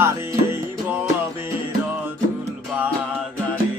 আরে এই ববের অতুল বাজারে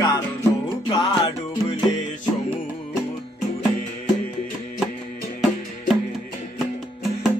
কারো নৌকা ডুবলে সমুদ্রে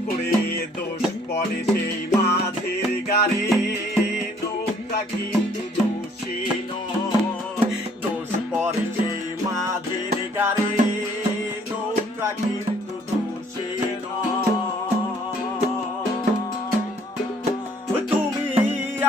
করে দোষ পড়ে সেই মাঝের গারে নৌকা কিন্তু দোষী নয় দোষ পড়ে সেই মাঝের গারে নৌকা কিন্তু দোষী নয় তুমি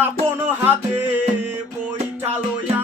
আপন হাতে বইটা লইয়া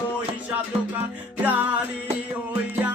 বইসা দোকান জারি হইয়া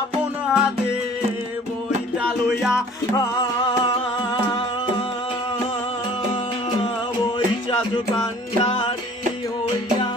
আপন হাতে বইটা লইয়া বইসা দোকানদারি হইয়া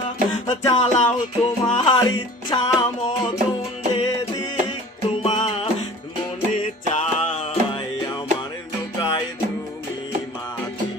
চালাও তোমার ইচ্ছা মতন যেদিক তোমার মনে চাই আমার নৌকায় তুমি মাঝি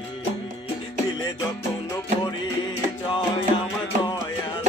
দিলে যখন পরিচয় আমার দয়াল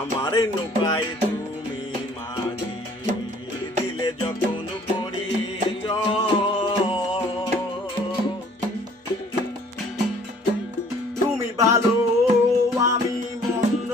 আমার নৌকায় তুমি মাঝি দিলে যখন তুমি ভালো আমি মন্দ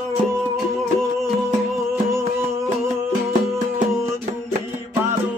তুমি ভালো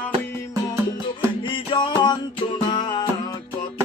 আমি মন্দ এই যন্ত্রণা কত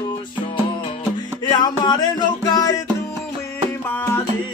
আমার নৌকায় তুমি মাঝি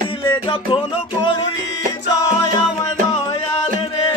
দিলে যখন পরিচয় আমার দয়াল রে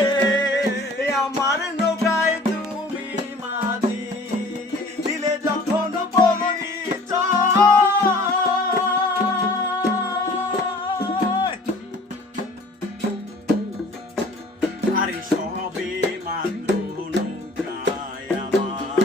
আমার নৌকায় তুমি মাঝি দিলে যখন আরে সবে মাত্র নৌকায় আমার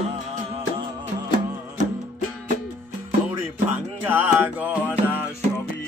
ওরে ভাঙ্গা গড়া সবই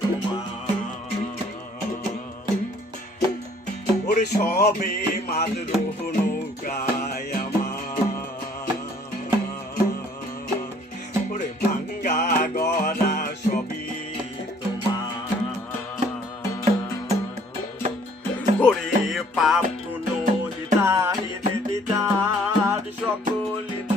তোমার ওরে সবে মাত্র নৌকায় আমার ওরে ভাঙ্গা গড়া সবই তোমার ওরে পাপ